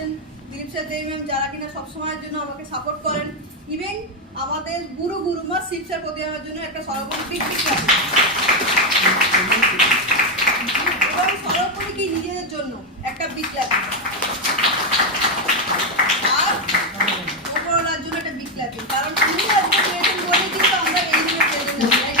আছেন, দিলীপ স্যার, দেবী ম্যাম, যারা কিনা সবসময়ের জন্য আমাকে সাপোর্ট করেন। ইভেন আমাদের গুরু গুরুমা শিব স্যার প্রতি আমার জন্য একটা সর্বোপরি বিগ এবং সর্বোপরি কি নিজেদের জন্য একটা বিগ ক্ল্যাপিং, আর ওপরওয়ালার জন্য একটা বিগ ক্ল্যাপিং, কারণ উনি আজকে পেয়েছেন বলেই কিন্তু আমরা এই দিনে প্রেজেন্ট হই।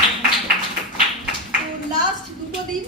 তো লাস্ট দুটো দিন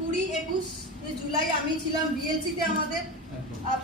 20-21 জুলাই আমি ছিলাম বিএলসিতে, আমাদের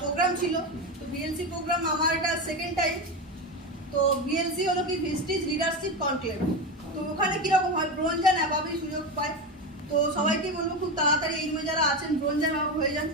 প্রোগ্রাম ছিল। তো বিএলসি প্রোগ্রাম আমার এটা সেকেন্ড টাইম। তো বিএলসি হলো কি ভিস্টিজ লিডারশিপ কনক্লেভ। তো ওখানে কীরকম হয়, ব্রোঞ্জ অ্যান্ড অ্যাবাবই সুযোগ পায়। তো সবাইকে বলবো খুব তাড়াতাড়ি এই রুমে যারা আছেন ব্রোঞ্জ অ্যান্ড অ্যাবাব হয়ে যান,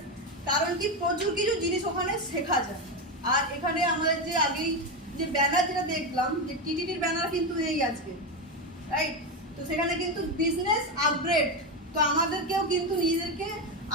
কারণ কি প্রচুর কিছু জিনিস ওখানে শেখা যায়। আর এখানে আমাদের যে আগেই যে ব্যানার যেটা দেখলাম, যে টিটিটির ব্যানার কিন্তু এই আজকে, রাইট? তো সেখানে কিন্তু বিজনেস আপগ্রেড। তো আমাদেরকেও কিন্তু নিজেদেরকে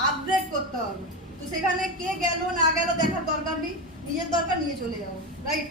আপগ্রেড করতে হবে। তো সেখানে কে গেল না গেল দেখার দরকার নেই, নিজের দরকার নিয়ে চলে যাবো, রাইট?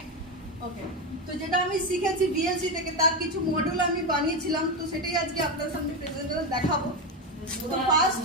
ওকে। তো যেটা আমি শিখেছি বিএলসি থেকে, তার কিছু মডিউল আমি বানিয়েছিলাম, তো সেটাই আজকে আপনার সামনে প্রেজেন্টেশন দেখাবো। তো ফার্স্ট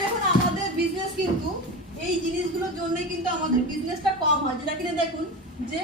দেখুন, আমাদের বিজনেস কিন্তু এই জিনিসগুলোর জন্যই কিন্তু আমাদের বিজনেসটা কম হয়। যেটা কিনা দেখুন যে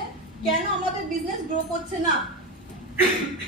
কেন আমাদের বিজনেস গ্রো করছে না।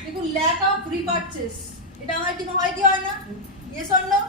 দেখুন, ল্যাক অফ রিপারচেস, এটা আমার কি হয় কি হয় না? Yes or no?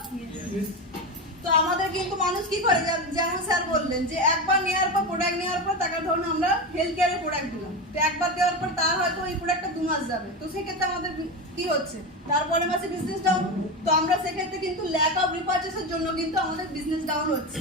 তো আমাদের কিন্তু মানুষ কি করে, যেমন স্যার বললেন যে একবার নেওয়ার পর, প্রোডাক্ট নেওয়ার পর তাকে ধরুন আমরা হেলথ কেয়ারের প্রোডাক্ট দিলাম, তো একবার দেওয়ার পর তার হয়তো এই প্রোডাক্টটা 2 মাস যাবে। তো সেক্ষেত্রে আমাদের কি হচ্ছে, তারপরে মাসে বিজনেস ডাউন। তো আমরা সেক্ষেত্রে কিন্তু ল্যাক অফ রিপারচেসের জন্য কিন্তু আমাদের বিজনেস ডাউন হচ্ছে।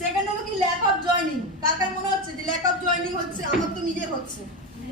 সেকেন্ড হলো কি ল্যাক অফ জয়নিং। কার কার মনে হচ্ছে যে ল্যাক অফ জয়নিং হচ্ছে? আমার তো নিজের হচ্ছে,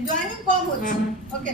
জয়নিং কম হচ্ছে। ওকে।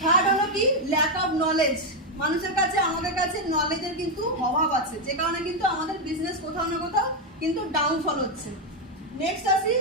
থার্ড হলো কি ল্যাক অফ নলেজ। মানুষের কাছে, আমাদের কাছে নলেজের কিন্তু অভাব আছে, যে কারণে কিন্তু আমাদের বিজনেস কোথাও না কোথাও কিন্তু ডাউনফল হচ্ছে। নেক্সট আসি,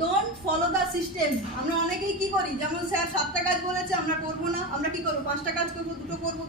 ডোন্ট ফলো দ্য সিস্টেম। আমরা অনেকেই কি করি, যেমন স্যার 7টা কাজ বলেছে আমরা করবো না, আমরা কি করবো 5টা কাজ করবো,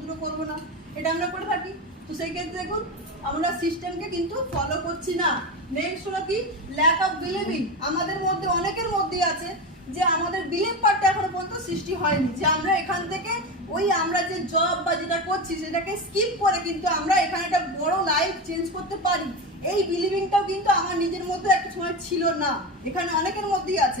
দুটো করবো না, এটা আমরা করে থাকি। তো সেই ক্ষেত্রে দেখুন আমরা সিস্টেমকে কিন্তু ফলো করছি না। নেক্সট হলো কি ল্যাক অফ বিলিভিং। আমাদের মধ্যে অনেকের মধ্যেই আছে যে আমাদের বিলিভ পার্টটা এখনো পর্যন্ত সৃষ্টি হয়নি, যে আমরা এখান থেকে ওই আমরা যে জব বা যেটা করছি সেটাকে স্কিপ করে কিন্তু আমরা এখানে একটা বড় লাইফ চেঞ্জ করতে পারি। এই বিলিভিংটাও কিন্তু আমার নিজের মধ্যে একটা সময় ছিল না, এখানে অনেকের মধ্যেই আছে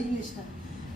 এই জিনিসটা।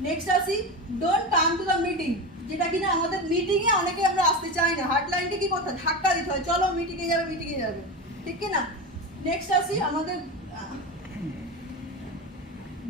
নেক্সট আসি, don't come to the meeting. যেটা কিনা আমাদের মিটিংয়ে অনেকে আমরা আসতে চাই না, হার্টলাইনকে কি করতে হয়, ধাক্কা দিতে হয়, চলো মিটিংয়ে যাবে, মিটিংয়ে যাবে, ঠিক কি না? নেক্সট আসি আমাদের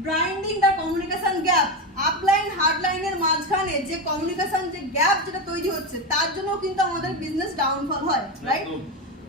ব্রাইন্ডিং দ্য কমিউনিকেশন গ্যাপ। আপলাইন হার্ডলাইনের মাঝখানে যে কমিউনিকেশন যে গ্যাপ যেটা তৈরি হচ্ছে, তার জন্য কিন্তু আমাদের বিজনেস ডাউনফল হয়, রাইট?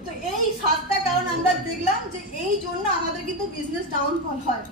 তো এই 7টা কারণ আমরা দেখলাম যে এই জন্য আমাদের কিন্তু বিজনেস ডাউনফল হয়।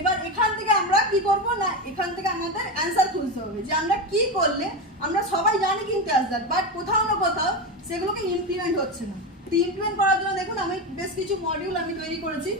এবার এখান থেকে আমরা কি করব না, এখান থেকে আমাদের অ্যান্সার খুঁজতে হবে যে আমরা কি করলে, আমরা সবাই জানি কিন্তু অ্যান্সার, বাট কোথাও না কোথাও সেগুলোকে ইমপ্লিমেন্ট হচ্ছে না। তো ইমপ্লিমেন্ট করার জন্য দেখুন আমি বেশ কিছু মডিউল আমি তৈরি করেছি,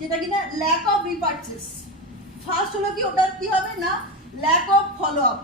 যেটা কিনা ল্যাক অফ রিপারচেস। ফার্স্ট হলো কি, ওটার কি হবে না, ল্যাক অফ ফলো আপ।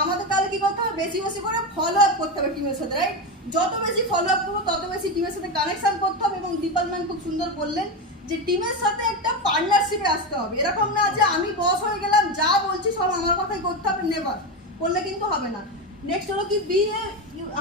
আমাদের তাহলে কি করতে হবে, বেশি বেশি করে ফলো আপ করতে হবে টিমের সাথে, রাইট? যত বেশি ফলো আপ করবো তত বেশি টিমের সাথে কানেকশন করতে হবে। এবং ডিপার্টমেন্ট খুব সুন্দর বললেন যে টিমের সাথে একটা পার্টনারশিপে আসতে হবে। এরকম না যে আমি বস হয়ে গেলাম, যা বলছি সব আমার কথাই করতে হবে, নেভার, করলে কিন্তু হবে না। নেক্সট হলো কি বি এ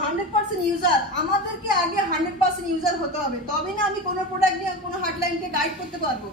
100% ইউজার। আমাদেরকে আগে 100% ইউজার হতে হবে, তবেই না আমি কোনো প্রোডাক্ট নিয়ে কোনো হার্ডলাইনকে গাইড করতে পারবো।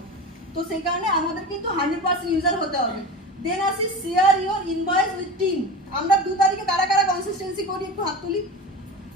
তো সেই কারণে আমাদের কিন্তু 100% ইউজার হতে হবে। দেন আসি share your invoice with team. আমরা 2 তারিখে কারা কারা কনসিস্টেন্সি করি, একটু হাত তুলি।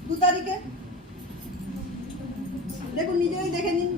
2 তারিখে দেখুন, নিজেই দেখে নিন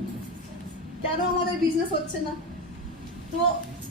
কেন আমাদের বিজনেস হচ্ছে না। তো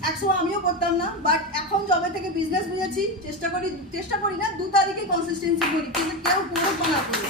একসময় আমিও করতাম না, বাট এখন যবে থেকে বিজনেস বুঝেছি চেষ্টা করি না 2 তারিখে কনসিস্টেন্সি করি, কিন্তু কেউ করবো না করে।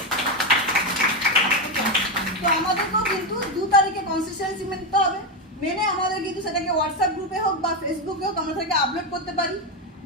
তো আমাদেরকেও কিন্তু 2 তারিখে কনসিস্টেন্সি মেনতে হবে। মেনে আমাদের কিন্তু সেটাকে হোয়াটসঅ্যাপ গ্রুপে হোক বা ফেসবুকে হোক আমরা সেটাকে আপলোড করতে পারি।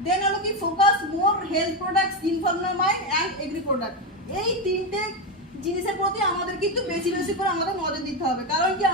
দেন হলো কি focus more health products, informal mind and agri product. এই 3টে জিনিসের প্রতি আমাদের কিন্তু বেশি বেশি করে আমাদের নজর দিতে হবে। কারণ কি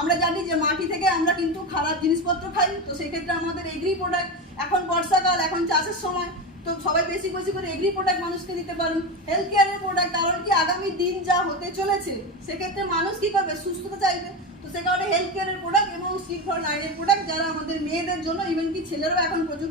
আমরা জানি যে মাটি থেকে আমরা কিন্তু খারাপ জিনিসপত্র খাই। তো সেক্ষেত্রে আমাদের এগ্রি প্রোডাক্ট, এখন বর্ষাকাল, এখন চাষের সময়, তো সবাই বেশি বেশি করে এগ্রি প্রোডাক্ট মানুষকে দিতে পারুন। হেলথ কেয়ারের প্রোডাক্ট, কারণ কি আগামী দিন যা হতে চলেছে সেক্ষেত্রে মানুষ কি করবে, সুস্থতা চাইবে। তো সে কারণে হেলথ কেয়ারের প্রোডাক্ট এবং স্কিন ফর লাইনের প্রোডাক্ট, যারা আমাদের মেয়েদের জন্য, ইভেন কি ছেলেরাও এখন প্রচুর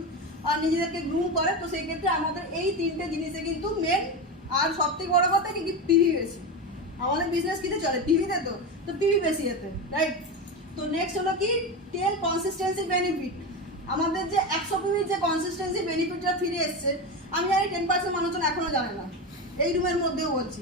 নিজেদেরকে গ্রুম করে। তো সেই ক্ষেত্রে আমাদের এই 3টে জিনিসে কিন্তু মেন। আর সবথেকে বড় কথা কি প্রিভিএসি। আমাদের বিজনেস কিতে চলে, টিভিতে তো টিভি বেশি এতে, রাইট? তো নেক্সট হলো কি টেল কনসিস্টেন্সি বেনিফিট। আমাদের যে 100 পিভির যে কনসিস্টেন্সি বেনিফিটটা ফিরে এসছে, আমি জানি 10% মানুষজন এখনো জানে না, এই রুমের মধ্যেও বলছি।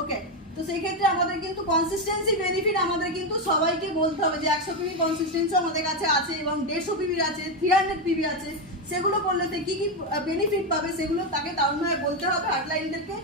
ওকে, তো সেই ক্ষেত্রে আমাদের কিন্তু কনসিস্টেন্সি বেনিফিট আমাদের কিন্তু সবাইকে বলতে হবে যে 100 পিভি কনসিস্টেন্সি আমাদের কাছে আছে এবং 150 পিভির আছে, 300 পিভি আছে। সেগুলো করলে কি কি বেনিফিট পাবে সেগুলো তাকে টাউনভাবে বলতে হবে হার্ডলাইনদেরকে,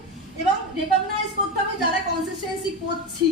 এবং রেকগনাইজ করতে হবে যারা কনসিস্টেন্সি করছি।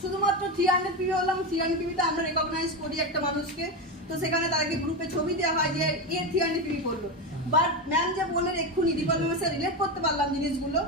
শুধুমাত্র 300 পিভি হলাম, 300 পিভিতে আমরা রেকগনাইজ করি একটা মানুষকে, তো সেখানে তাদেরকে গ্রুপে ছবি দেওয়া হয় যে এ 300 পিভি করলো। বাট ম্যাম যে বললেন এক্ষুনি দীপক ম্যামের সাথে রিলেট করতে পারলাম জিনিসগুলো,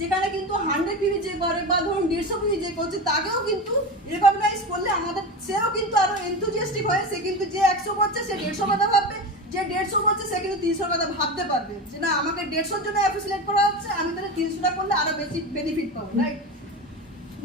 যেখানে কিন্তু 100 পিভি যে করে বা ধরুন 150 পিভি যে করছে তাকেও কিন্তু রেকগনাইজ করলে আমাদের সেও কিন্তু আরো এনথুজিয়াস্টিক হয়। সে কিন্তু যে 100 করছে সে 150 কথা ভাববে, যে 150 করছে সে কিন্তু 300 কথা ভাবতে পারবে যে না আমাকে 150 জন্য অ্যাফিলিয়েট করা হচ্ছে, আমি তাহলে 300টা করলে আরো বেশি বেনিফিট পাবো, রাইট?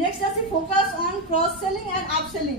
নেক্সট আছে focus on cross selling and up selling.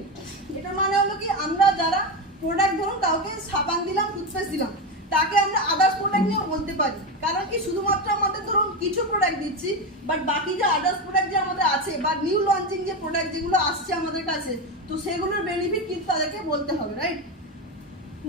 এটার মানে হলো কি আমরা যারা প্রোডাক্ট ধরুন কাউকে সাবান দিলাম, টুথপেস্ট দিলাম, তাকে আমরা আদার্স প্রোডাক্ট নিয়েও বলতে পারি। কারণ কি শুধুমাত্র আমাদের ধরুন কিছু প্রোডাক্ট দিচ্ছি, বাট বাকি যে আদার্স প্রোডাক্ট যে আমাদের আছে বা নিউ লঞ্চিং যে প্রোডাক্ট যেগুলো আসছে আমাদের কাছে, তো সেগুলোর বেনিফিট কিন্তু তাদেরকে বলতে হবে, রাইট?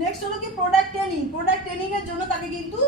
নেক্সট হলো কি প্রোডাক্ট ট্রেনিং। প্রোডাক্ট ট্রেনিং এর জন্য তাকে কিন্তু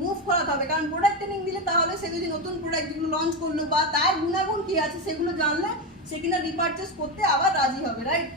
মুভ করাতে হবে, কারণ প্রোডাক্ট ট্রেনিং দিলে তাহলে সে যদি নতুন প্রোডাক্ট যেগুলো লঞ্চ করলো বা তার গুণাগুণ কি আছে সেগুলো জানলে সে কিনা রিপারচেস করতে আবার রাজি হবে, রাইট?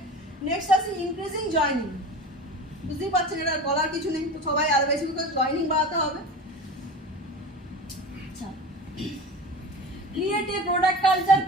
নেক্সট আছে ইনক্রিজিং জয়নিং। বুঝতেই পারছেন এটা বলার কিছু নেই, তো সবাই আরো বেশি করে জয়নিং বাড়াতে হবে। আচ্ছা, create a product culture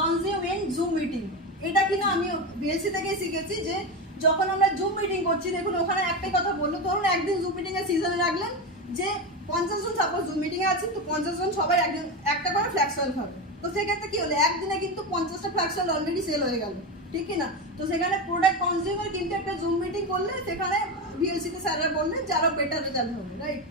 consume in zoom meeting. এটা কিনা আমি বিএসসি থেকেই শিখেছি যে যখন আমরা জুম মিটিং করছি, দেখুন ওখানে একটাই কথা বললো, ধরুন একদিন জুম মিটিং এর সিজনে রাখলেন যে 50 জন সাপোজ জুম মিটিং এ আছি, তো 50 জন সবাই একজন একটা করে ফ্ল্যাক্স সেল হবে। তো সেক্ষেত্রে কি হলো, একদিনে কিন্তু 50টা ফ্ল্যাক্স সেল অলরেডি সেল হয়ে গেল, ঠিক কি না? তো সেখানে প্রোডাক্ট কনজিউমার কিন্তু একটা জুম মিটিং করলে সেখানে ভিএলসি তে স্যাররা বললেন যে আরো বেটার রেজাল্ট হবে, রাইট?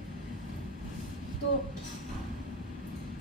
তো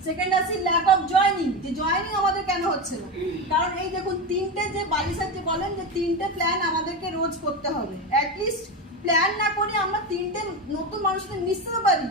সেকেন্ড আছে ল্যাক অফ জয়নিং। যে জয়নিং আমাদের কেন হচ্ছে না, কারণ এই দেখুন তিনটে যে বালি স্যার যে বলেন যে 3টে প্ল্যান আমাদেরকে রোজ করতে হবে। অ্যাটলিস্ট প্ল্যান না করি আমরা 3টে নতুন মানুষদের মিশতে পারি,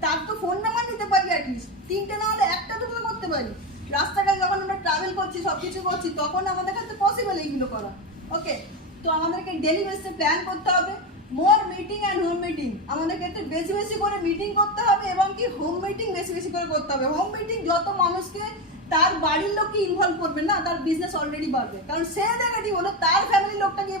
তার তো ফোন নাম্বার নিতে পারি, অ্যাটলিস্ট 3টে না হলে একটা দুটো করতে পারি। রাস্তাঘাট যখন আমরা ট্রাভেল করছি সবকিছু করছি তখন আমাদের কাছে পসিবল এইগুলো করা। ওকে, তো আমাদেরকে ডেলি বেসিসে প্ল্যান করতে হবে। মোর মিটিং অ্যান্ড হোম মিটিং, আমাদের ক্ষেত্রে বেশি বেশি করে মিটিং করতে হবে এবং কি হোম মিটিং বেশি বেশি করে করতে হবে। হোম মিটিং যত মানুষকে তার বাড়ির লোককে ইনভলভ করবে না, তার বিজনেস অলরেডি বাড়বে। কারণ সে জায়গাটি হলো তার ফ্যামিলির লোকটা গিয়ে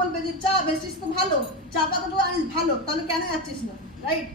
বলবে যে চা বেসিস তো ভালো, চা পাতা তো আনিস ভালো, তাহলে কেন যাচ্ছিস না, রাইট?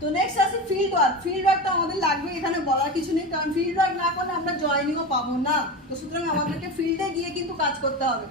তো নেক্সট আছে ফিল্ড ওয়ার্ক। ফিল্ড ওয়ার্কটা আমাদের লাগবে, এখানে বলার কিছু নেই, কারণ ফিল্ড ওয়ার্ক না করলে আমরা জয়নিংও পাবো না। তো সুতরাং আমাদেরকে ফিল্ডে গিয়ে কিন্তু কাজ করতে হবে।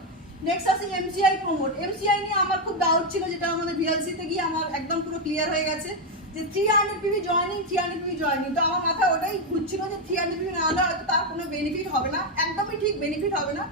নেক্সট আছে এমসিআই প্রমোট। এমসিআই নিয়ে আমার খুব ডাউট ছিল, যেটা আমাদের ভিএলসি তে গিয়ে আমার একদম পুরো ক্লিয়ার হয়ে গেছে যে 300 পিভি জয়নিং, 300 পিভি জয়নিং। তো আমার মাথায় ওটাই ঘুরছিল যে 300 পিভি না হলে হয়তো তার কোনো বেনিফিট হবে না, একদমই ঠিক বেনিফিট হবে না।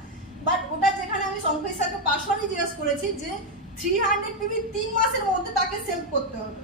বাট ওটা যেখানে আমি সংখ্যা স্যারকে পার্সোনালি জিজ্ঞেস করেছি যে 300 পিভি 3 মাসের মধ্যে তাকে সেল করতে হবে,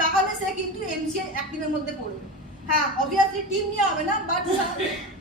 তাহলে সে কিন্তু এমসিআই অ্যাক্টিভের মধ্যে পড়বে। হ্যাঁ অবভিয়াসলি টিম নিয়ে হবে না, বাট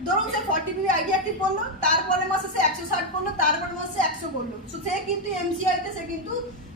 ধরুন সে 40 পিভি আইডি অ্যাক্টিভ করলো, তারপরে মাসে সে 160 করলো, তারপরে মাসে 100 করলো, সো সে কিন্তু এমসিআই তে সে কিন্তু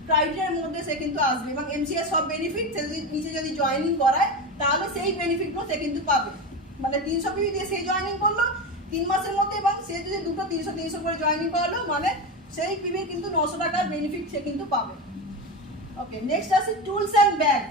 ক্রাইটেরিয়ার মধ্যে সে কিন্তু আসবে এবং এমসিআই সব বেনিফিট সে যদি নিচে যদি জয়েনিং করায় তাহলে সেই বেনিফিটগুলো সে কিন্তু পাবে। মানে 300 পিভি দিয়ে সে জয়েনিং করলো 3 মাসের মধ্যে, এবং সে যদি দুটো 300 করে জয়েনিং করালো মানে সেই পিভির কিন্তু 900 টাকার বেনিফিট সে কিন্তু পাবে। ওকে, নেক্সট আছে টুলস অ্যান্ড ব্যাগ।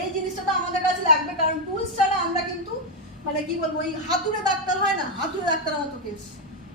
এই জিনিসটা তো আমাদের কাছে লাগবে, কারণ টুলস ছাড়া আমরা কিন্তু মানে কি বলবো, ওই হাতুড়ে ডাক্তার হয় না, হাতুড়ে ডাক্তার মতো কেস।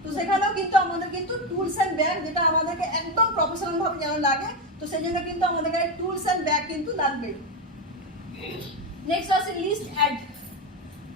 তো সেখানেও কিন্তু আমাদের কিন্তু টুলস অ্যান্ড ব্যাগ, যেটা আমাদেরকে একদম প্রফেশনাল ভাবে যেন লাগে, তো সেই জন্য কিন্তু আমাদেরকে টুলস অ্যান্ড ব্যাগ কিন্তু লাগবে। নেক্সট আছে লিস্ট অ্যাড।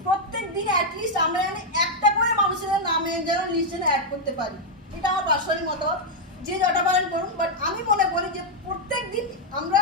প্রত্যেক দিন অ্যাটলিস্ট আমরা জানি একটা করে মানুষের নামে যেন লিস্টে অ্যাড করতে পারি। এটা আমার পার্সোনালি মতামত, যে যটা পারেন করুন, বাট আমি মনে করি যে প্রত্যেক দিন আমরা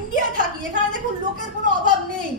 ইন্ডিয়ায় থাকি, এখানে দেখুন লোকের কোনো অভাব নেই,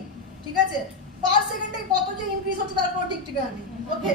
ঠিক আছে? পার সেকেন্ডে কত যে ইনক্রিজ হচ্ছে তার কোনো ঠিক ঠিকানা নেই। ওকে,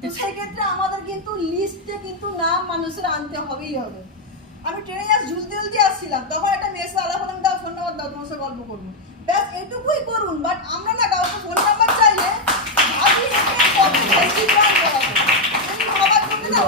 তো সেই ক্ষেত্রে আমাদের কিন্তু লিস্টে কিন্তু নাম মানুষের আনতে হবেই হবে। আমি ট্রেনে জাস্ট ঝুলতে আসছিলাম, তখন একটা মেসে আলাপ হলাম, দাও ফোন নাম্বার দাও, তোমার সাথে গল্প করবো, ব্যাস এটুকুই করুন। বাট আমরা না কাউকে ফোন নাম্বার চাইলে ভাবি কত বেশি ভাবার জন্য না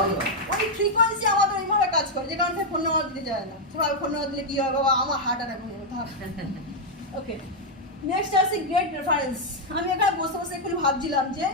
ওই ফ্রিকোয়েন্সি আমাদের এইভাবে কাজ করে, যে কারণে ফোন নাম্বার দিতে যায় না। সবাই ফোন নাম্বার দিলে কি হবে, বাবা আমার হার্ট অ্যাটাক হয়ে যাবে। ওকে, নেক্সট আছে গ্রেট রেফারেন্স। আমি এখানে বসে বসে একটু ভাবছিলাম যে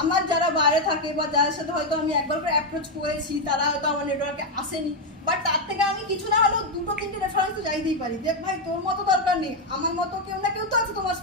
আমার যারা বাইরে থাকে বা যাদের সাথে হয়তো আমি একবার করে অ্যাপ্রোচ করেছি, তারা হয়তো আমার নেটওয়ার্কে আসেনি, বাট তার থেকে আমি কিছু না হলেও 2-3টে রেফারেন্স তো চাইতেই পারি। দেখ ভাই, তোর মতো দরকার নেই, আমার মতো কেউ না কেউ তো আছে তোমার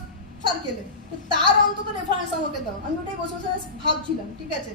সার্কেলে, তো তার অন্তত রেফারেন্স আমাকে দাও। আমি ওটাই বসে বসে ভাবছিলাম, ঠিক আছে।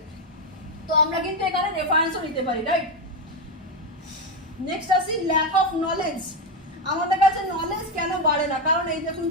তো আমরা কিন্তু এখানে রেফারেন্সও নিতে পারি, রাইট। নেক্সট আসি ল্যাক অফ নলেজ। আমাদের কাছে নলেজ কেন বাড়ে না? কারণ এই দেখুন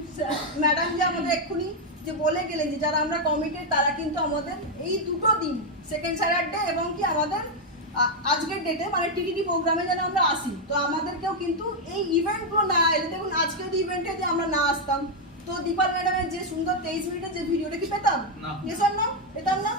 ম্যাডাম যে আমাদের এক্ষুনি যে বলে গেলেন যে যারা আমরা কমিটেড তারা কিন্তু আমাদের এই 2টো দিন, সেকেন্ড স্যাটারডে এবং কি আমাদের আজকের ডেটে মানে টিটিডি প্রোগ্রামে যেন আমরা আসি। তো আমাদেরকেও কিন্তু এই ইভেন্টগুলো না এলে, দেখুন আজকে যদি ইভেন্টে যে আমরা না আসতাম, তো দীপাল ম্যাডামের যে সুন্দর 23 মিনিটের যে ভিডিওটা কি পেতাম? না, পেতাম না।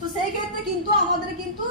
তো সেই ক্ষেত্রে কিন্তু আমাদের কিন্তু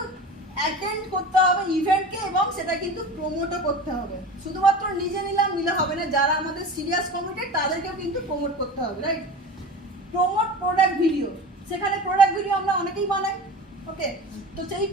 অ্যাটেন্ড করতে হবে ইভেন্টকে, এবং সেটা কিন্তু প্রমোটও করতে হবে। শুধুমাত্র নিজে নিলে হবে না, যারা আমাদের সিরিয়াস কমিটেড তাদেরকেও কিন্তু প্রমোট করতে হবে, রাইট। প্রমোট প্রোডাক্ট ভিডিও, সেখানে প্রোডাক্ট ভিডিও আমরা অনেকেই বানাই, ওকে। তো সেই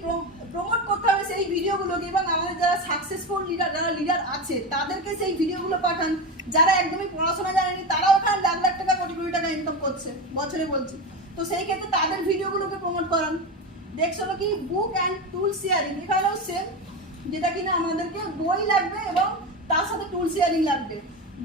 প্রমোট করতে হবে সেই ভিডিওগুলোকে, এবং আমাদের যারা সাকসেসফুল লিডার, যারা লিডার আছে তাদেরকে সেই ভিডিওগুলো পাঠান। যারা একদমই পড়াশোনা জানেনি তারাও ওখানে লাখ লাখ টাকা, কোটি কোটি টাকা ইনকাম করছে বছরে, বলছি। তো সেই ক্ষেত্রে তাদের ভিডিওগুলোকে প্রমোট করান। দেখছো কি বুক অ্যান্ড টুল শেয়ারিং, এখানেও সেম, যেটা কিনা আমাদেরকে বই লাগবে এবং তার সাথে টুল শেয়ারিং লাগবে।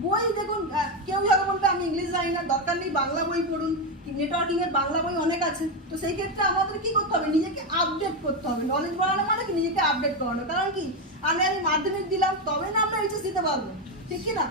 বই দেখুন, কেউ যাবে বলতে আমি ইংলিশ জানি না, দরকার নেই, বাংলা বই পড়ুন, নেটওয়ার্কিং এর বাংলা বই অনেক আছে। তো সেই ক্ষেত্রে আমাদের কি করতে হবে? নিজেকে আপডেট করতে হবে। নলেজ বাড়ানো মানে কি? নিজেকে আপডেট করানো। কারণ কি, আমি মাধ্যমিক দিলাম তবে না আমরা এইচএস দিতে পারবো, ঠিক কি না?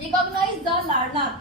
রিকগনাইজ দ্য লার্নার,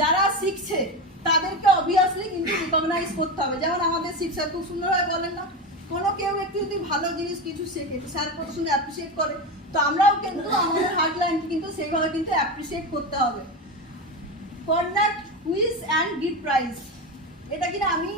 যারা শিখছে তাদেরকে অবভিয়াসলি কিন্তু রিকগনাইজ করতে হবে। যেমন আমাদের শিক্ষক খুব সুন্দরভাবে বলেন না, কোনো কেউ একটু যদি ভালো জিনিস কিছু শেখে, স্যার কত সুন্দর অ্যাপ্রিসিয়েট করে, তো আমরাও কিন্তু আমাদের হার্ডলাইনকে কিন্তু সেইভাবে কিন্তু অ্যাপ্রিসিয়েট করতে হবে। Conduct quiz and give prize, এটা কিনা আমি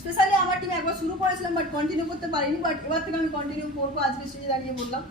স্পেশালি আমার টিমে একবার শুরু করেছিলাম, বাট কন্টিনিউ করতে পারিনি, বাট এবার থেকে আমি কন্টিনিউ করবো। আজকে স্টেজে দাঁড়িয়ে বললাম,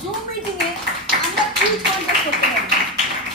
জুম মিটিংয়ে আমরা কুইজ কন্টেস্ট করতে পারি।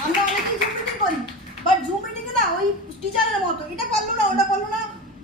আমরা অনেকেই জুম মিটিং করি, বাট জুম মিটিংয়ে না ওই টিচারের মতো এটা করলো না ওটা করলো না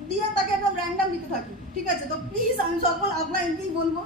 দিয়ে তাকে একদম র্যান্ডাম দিতে থাকি, ঠিক আছে। তো প্লিজ আমি সকল আপনাদেরকেই বলবো,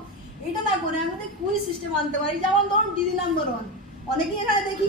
এটা না করে আমাদের কুইজ সিস্টেম আনতে পারি। যেমন ধরুন দিদি নাম্বার 1 অনেকেই এখানে দেখি,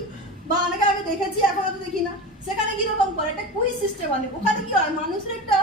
বা অনেকে আমি দেখেছি, এখন হয়তো দেখি না, সেখানে কিরকম করে একটা কুইজ সিস্টেম আনে। ওখানে কি হয়, মানুষের একটা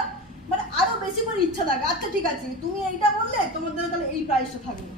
মানে আরো বেশি করে ইচ্ছা থাকে, আচ্ছা ঠিক আছে তুমি এইটা বললে তোমার জন্য তাহলে এই প্রাইসটা থাকবে,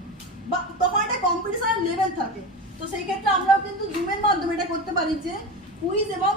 বা তখন একটা কম্পিটিশনের লেভেল থাকে। তো সেই ক্ষেত্রে আমরাও কিন্তু জুমের মাধ্যমে এটা করতে পারি যে কুইজ এবং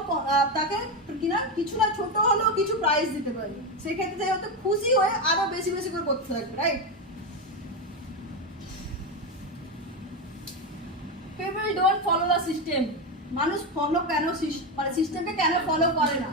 তাকে কিনা কিছু না ছোট হলেও কিছু প্রাইজ দিতে পারি। সেই ক্ষেত্রে হয়তো খুশি হয়ে আরো বেশি বেশি করে করতে থাকবে, right. People don't follow the system, মানুষ ফলো কেন মানে সিস্টেমকে কেন ফলো করে না?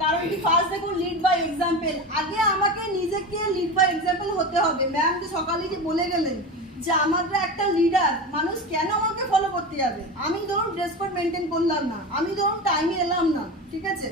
কারণ কি, ফার্স্ট দেখুন লিড বাই এক্সাম্পল। আগে আমাকে নিজেকে লিড বাই এক্সাম্পল হতে হবে। ম্যাম যে সকালে যে বলে গেলেন যে আমাদের একটা লিডার, মানুষ কেন আমাকে ফলো করতে যাবে? আমি ধরুন ড্রেস কোড মেনটেন করলাম না, আমি ধরুন টাইমে এলাম না, ঠিক আছে,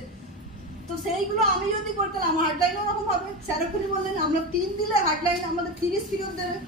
তো সেইগুলো আমি যদি করতাম আমার হার্ডলাইনও ওরকম হবে। স্যারক্ষণি বললেন আমরা 3 দিলে হার্ডলাইন আমাদের 30 ফেরত দেবে,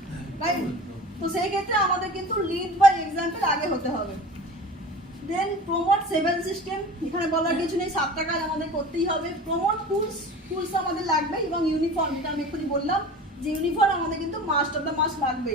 রাইট। তো সেই ক্ষেত্রে আমাদের কিন্তু লিড বাই এক্সাম্পল আগে হতে হবে। দেন প্রমোট 7 সিস্টেম, এখানে বলার কিছু নেই, 7টা কাজ আমাদের করতেই হবে। প্রমোট টুলস আমাদের লাগবে, এবং ইউনিফর্ম, যেটা আমি এক্ষুনি বললাম যে ইউনিফর্ম আমাদের কিন্তু মাস্ট অফ দ্য মাস্ট লাগবে।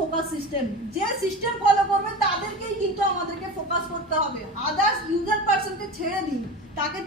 ফোকাস সিস্টেম, যে সিস্টেম ফলো করবে তাদেরকেই কিন্তু আমাদেরকে ফোকাস করতে হবে। আদার্স ইউজার পারসনকে ছেড়ে দিন, তাকে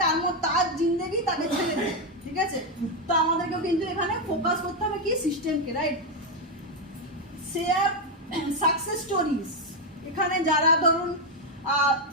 তার জিন্দেগি তাকে ছেড়ে দিন, ঠিক আছে। তো আমাদেরকেও কিন্তু এখানে ফোকাস করতে হবে কি, সিস্টেমকে, রাইট। শেয়ার সাকসেস স্টোরিজ, এখানে যারা ধরুন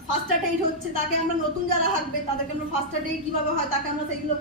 ফার্স্ট এড হচ্ছে তাকে আমরা, নতুন যারা থাকবে তাদেরকে আমরা ফার্স্ট এড কীভাবে হয় তাকে আমরা সেইগুলো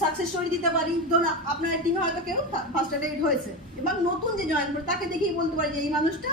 সাকসেস স্টোরি দিতে পারি। ধরুন আপনার টিমে হয়তো কেউ ফার্স্ট এড হয়েছে, এবং নতুন যে জয়েন করে তাকে দেখেই বলতে পারি যে এই মানুষটা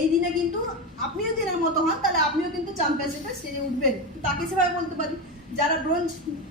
এই দিনে কিন্তু আপনিও দিনের মতো হন, তাহলে আপনিও কিন্তু চ্যাম্পিয়নশিপে স্টেজে উঠবেন, তো তাকে সেভাবে বলতে পারি। যারা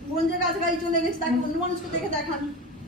ব্রোঞ্জের কাছাকাছি চলে গেছে তাকে অন্য মানুষকে দেখে দেখান,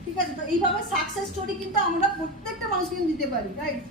ঠিক আছে। তো এইভাবে সাকসেস স্টোরি কিন্তু আমরা প্রত্যেকটা মানুষকে দিতে পারি, রাইট।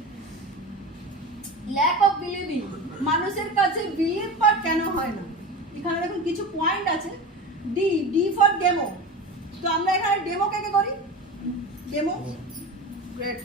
ল্যাক অফ বিলিভিং, মানুষের কাছে বিলিভ পার্ট কেন হয় না? এখানে দেখুন কিছু পয়েন্ট আছে। ডি ফর ডেমো, তো আমরা এখানে ডেমো কে করি, ডেমো, গ্রেট।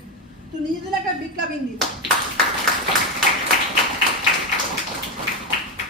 তো নিজেদের একটা বিজ্ঞাপন দিই,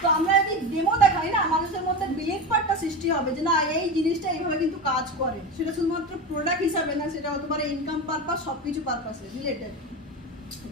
তো আমরা যদি ডেমো দেখাই না, মানুষের মধ্যে বিলিভ পার্টটা সৃষ্টি হবে যে না এই জিনিসটা এইভাবে কিন্তু কাজ করে। সেটা শুধুমাত্র প্রোডাক্ট হিসাবে না, সেটা হতে পারে ইনকাম পারপাস, সবকিছু পারপাসে রিলেটেড।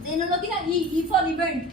দেন হলো কিনা ই ফর ইভেন্ট,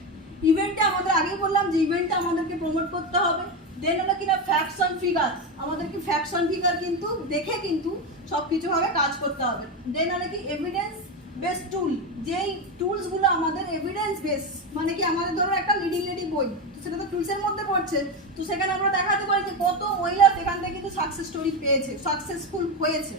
ইভেন্টে আমাদের আগেই বললাম যে ইভেন্টটা আমাদেরকে প্রমোট করতে হবে। দেন হলো কিনা ফ্যাক্টস অন ফিগার, আমাদের কি ফ্যাক্টস অন ফিগার কিন্তু দেখে কিন্তু সব কিছু ভাবে কাজ করতে হবে। দেন হলো কি এভিডেন্স বেস টুল, যেই টুলসগুলো আমাদের এভিডেন্স বেস, মানে কি আমাদের ধরো একটা লিডিং লেডি বই, তো সেটা তো টুলসের মধ্যে পড়ছে, তো সেখানে আমরা দেখাতে পারি যে কত মহিলা সেখান থেকে কিন্তু সাকসেস স্টোরি পেয়েছে, সাকসেসফুল হয়েছে,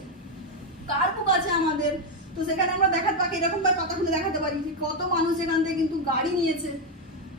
কার বুক আছে আমাদের, তো সেখানে আমরা দেখাতে পারি এরকম ভাবে পাতা খুলে দেখাতে পারি যে কত মানুষ এখান থেকে কিন্তু গাড়ি নিয়েছে।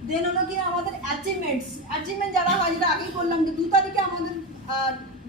দেন হলো কি আমাদের অ্যাচিভমেন্ট যারা হয়, যেটা আগেই বললাম যে 2 তারিখে আমাদের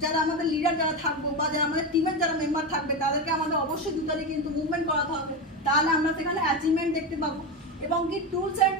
যারা আমাদের লিডার যারা থাকবো বা যারা আমাদের টিমের যারা মেম্বার থাকবে তাদেরকে আমাদের অবশ্যই 2 তারিখে কিন্তু মুভমেন্ট করাতে হবে, তাহলে আমরা সেখানে অ্যাচিভমেন্ট দেখতে পাবো। এবং কি টুলস অ্যান্ড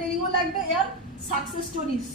ট্রেনিংও লাগবে, এর সাকসেস স্টোরিজ,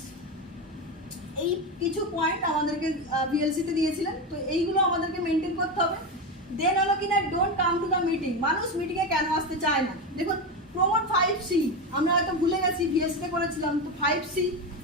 এই কিছু পয়েন্ট আমাদেরকে ভিএলসিতে দিয়েছিলেন, তো এইগুলো আমাদেরকে মেনটেন করতে হবে। দেন হলো কিনা don't come to the meeting, মানুষ মিটিংয়ে কেন আসতে চায় না, দেখুন প্রমোট 5C আমরা হয়তো ভুলে গেছি, ভিএসতে করেছিলাম, তো 5C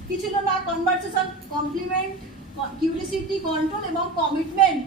কি ছিল না, কনভারসেশন, কমপ্লিমেন্ট, কিউরিসিটি, কন্ট্রোল এবং কমিটমেন্ট,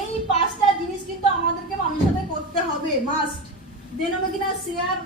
এই 5টা জিনিস কিন্তু আমাদেরকে মানুষের সাথে করতে হবে মাস্ট। দেন হলো কিনা শেয়ার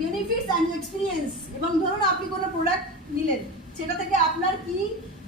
বেনিফিটস অ্যান্ড এক্সপিরিয়েন্স, এবং ধরুন আপনি কোনো প্রোডাক্ট নিলেন, সেটা থেকে আপনার কি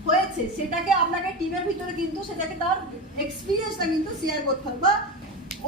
হয়েছে সেটাকে আপনাকে টিমের ভিতরে কিন্তু সেটাকে তার এক্সপিরিয়েন্সটা কিন্তু শেয়ার করতে হবে, বা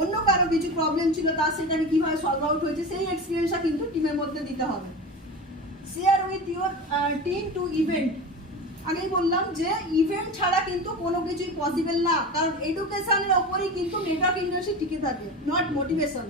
অন্য কারো কিছু প্রবলেম ছিল তার সেটাকে কীভাবে সলভ আউট হয়েছে সেই এক্সপিরিয়েন্সটা কিন্তু টিমের মধ্যে দিতে হবে। Share with your team to event, আগেই বললাম যে ইভেন্ট ছাড়া কিন্তু কোনো কিছুই পসিবল না, কারণ এডুকেশনের ওপরই কিন্তু নেটওয়ার্ক ইন্ডাস্ট্রি টিকে থাকে, নট মোটিভেশন।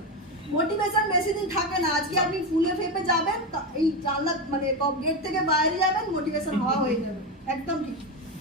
মোটিভেশন বেশি দিন থাকে না, আজকে আপনি ফুলে ফেপে যাবেন, এই জানলা মানে গেট থেকে বাইরে যাবেন, মোটিভেশন হওয়া হয়ে যাবে, একদম ঠিক।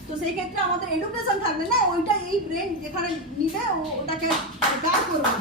তো সেই ক্ষেত্রে আমাদের এডুকেশন থাকলে না, ওইটা এই ব্রেন যেখানে নিবে ওটাকে গার্ড করবে।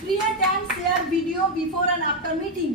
Create and share video before and after meeting,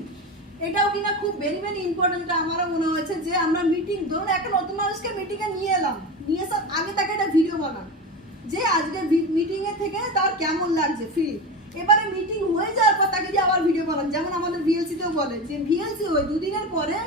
এটাও কিনা খুব ভেরি ইম্পর্টেন্ট, আমারও মনে হয়েছে যে আমরা মিটিং, ধরুন একটা নতুন মানুষকে মিটিংয়ে নিয়ে এলাম, নিয়ে আসার আগে তাকে একটা ভিডিও বানান যে আজকে মিটিংয়ে থেকে তার কেমন লাগছে ফিল, এবারে মিটিং হয়ে যাওয়ার পর তাকে দিয়ে আবার ভিডিও বানান, যেমন আমাদের ভিএলসিতেও বলে যে ভিএলসি হয়ে 2 দিনের পরে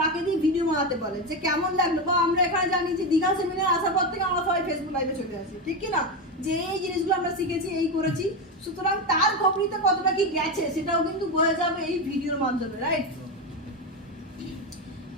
তাকে দিয়ে ভিডিও বানাতে বলে যে কেমন লাগলো, বা আমরা এখানে জানি যে দীঘা সেমিনার আসার পর থেকে আমরা সবাই ফেসবুক লাইভে চলে আসি, ঠিক কি না, যে এই জিনিসগুলো আমরা শিখেছি, এই করেছি, সুতরাং তার খবরিতে কতটা কি গেছে সেটাও কিন্তু বোঝা যাবে এই ভিডিওর মাধ্যমে, right.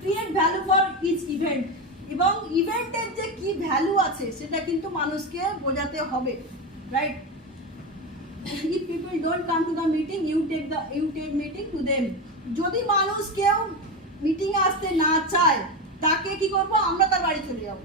Create value for each event, এবং ইভেন্টের যে কি ভ্যালু আছে সেটা কিন্তু মানুষকে বোঝাতে হবে, right. if people don't come to the meeting, you take meeting to them, যদি মানুষ কেউ মিটিং এ আসতে না চায় তাকে কি করব, আমরা তার বাড়ি চলে যাব,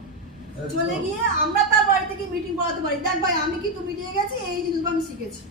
চলে গিয়ে আমরা তার বাড়ি থেকে মিটিং করাতে পারি, দেখ ভাই আমি কিন্তু মিটিং এ গেছি, এই জিনিসগুলো আমি শিখেছি,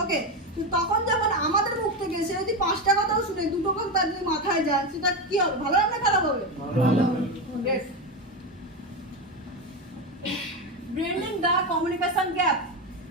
ওকে। তো তখন যখন আমাদের মুখ থেকে সে যদি 5টা কথাও শুনে 2টো কথা তার যদি মাথায় যায়, সেটা কি হবে, ভালো হবে না খারাপ হবে? ভালো হবে। ব্রেন্ডিং দা কমিউনিকেশন গ্যাপ,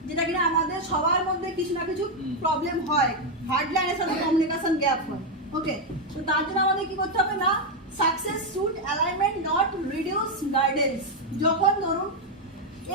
যেটা কিনা আমাদের সবার মধ্যে কিছু না কিছু প্রবলেম হয়, হার্ডলাইনের সাথে কমিউনিকেশন গ্যাপ হয়, ওকে। তো তার জন্য আমাদের কি করতে হবে না, success should alignment not reduce guidance, যখন ধরুন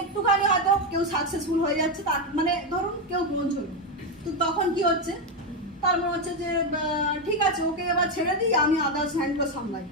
একটুখানি হয়তো কেউ সাকসেসফুল হয়ে যাচ্ছে, তার মানে ধরুন কেউ ব্রোঞ্জ হলো, তো তখন কি হচ্ছে, তার মনে হচ্ছে যে ঠিক আছে ওকে এবার ছেড়ে দিই, আমি আদার্স হ্যান্ডগুলো সামলাই,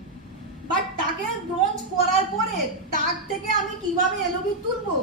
বাট তাকে ব্রোঞ্জ করার পরে তার থেকে আমি কিভাবে এলোবি তুলবো,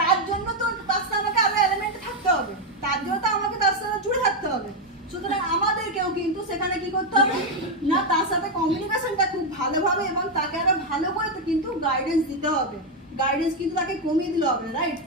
তার জন্য তো তার সাথে আমাকে আরো এলিমেন্ট থাকতে হবে, তার জন্য তো আমাকে তার সাথে জুড়ে থাকতে হবে, সুতরাং আমাদেরকেও কিন্তু সেখানে কি করতে হবে না, তার সাথে কমিউনিকেশনটা খুব ভালোভাবে এবং তাকে আরো ভালো করে কিন্তু গাইডেন্স দিতে হবে, গাইডেন্স কিন্তু তাকে কমিয়ে দিলে হবে, রাইট।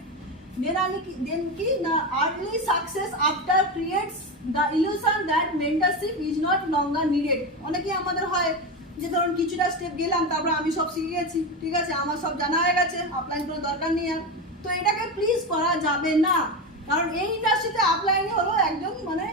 দেন কি না, early success after creates the illusion that mentorship is not longer needed, অনেকেই আমাদের হয় যে ধরুন কিছুটা স্টেপ গেলাম, তারপর আমি সব শিখে গেছি, ঠিক আছে আমার সব জানা হয়ে গেছে, আপলাইন কোনো দরকার নেই আর, তো এটাকে প্লিজ করা যাবে না, কারণ এই ইন্ডাস্ট্রিতে আপলাইনে হলো একদম মানে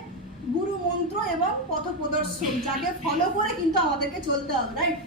গুরু মন্ত্র এবং পথ প্রদর্শক, যাকে ফলো করে কিন্তু আমাদেরকে চলতে হবে, রাইট।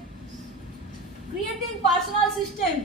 ক্রিয়েটিং পার্সোনাল সিস্টেম,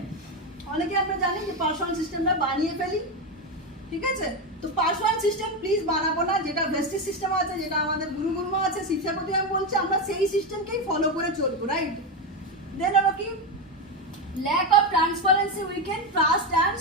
অনেকে আমরা জানি যে পার্সোনাল সিস্টেমটা বানিয়ে ফেলি, ঠিক আছে, তো পার্সোনাল সিস্টেম প্লিজ বানাবো না, যেটা ভেস্টিজ সিস্টেম আছে, যেটা আমাদের গুরুমা আছে, শিক্ষাপতি আমি বলছি, আমরা সেই সিস্টেমকেই ফলো করে চলবো, রাইট। দেন হলো কি lack of transparency weaken trust and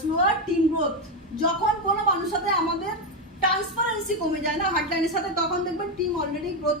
slower team growth, যখন কোনো মানুষের সাথে আমাদের ট্রান্সপারেন্সি কমে যায় না হার্ডলাইনের সাথে, তখন দেখবেন টিম অলরেডি গ্রোথ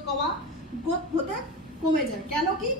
হতে কমে যায়, কেন কি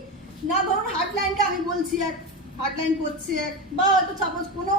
না, ধরুন হার্ডলাইনকে আমি বলছি এক, হার্ডলাইন করছে এক, বা হয়তো সাপোজ কোনো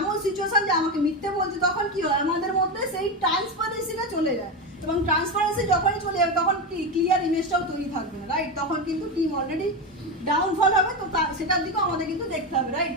এমন সিচুয়েশন যে আমাকে মিথ্যে বলছে, তখন কি হয় আমাদের মধ্যে সেই ট্রান্সপারেন্সিটা চলে যায়, এবং ট্রান্সপারেন্সি যখনই চলে যাবে তখন ক্লিয়ার ইমেজটাও তৈরি থাকবে না, রাইট, তখন কিন্তু টিম অলরেডি ডাউনফল হবে, তো সেটার দিকেও আমাদের কিন্তু দেখতে হবে, right?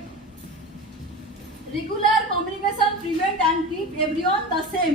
Regular communication prevent and keep everyone the same.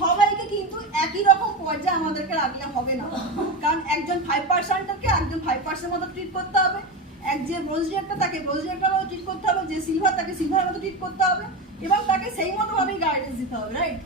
সবাইকে কিন্তু একই রকম পর্যায়ে আমাদেরকে রাখলে হবে না, কারণ একজন 5%কে একজন 5% মতো ট্রিট করতে হবে, যে ব্রোঞ্জ ডিরেক্টর তাকে ব্রোঞ্জ ডিরেক্টর মতো ট্রিট করতে হবে, যে সিলভার তাকে সিলভার মতো ট্রিট করতে হবে, এবং তাকে সেই মতো ভাবেই গাইডেন্স দিতে হবে, রাইট?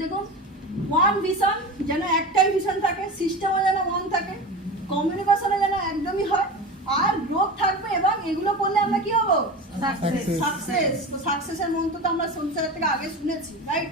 দেখুন, ওয়ান ভিশন, যেন একটাই ভিশন থাকে, সিস্টেমও যেন ওয়ান থাকে, কমিউনিকেশনে যেন একদমই হয়, আর গ্রোথ থাকবে, এবং এগুলো করলে আমরা কি হবো? সাকসেস। তো সাকসেসের মন্ত্র তো আমরা সংসারের থেকে আগে শুনেছি, রাইট?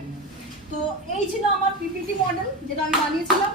তো এই ছিল আমার পিপিটি মডেল, যেটা আমি বানিয়েছিলাম।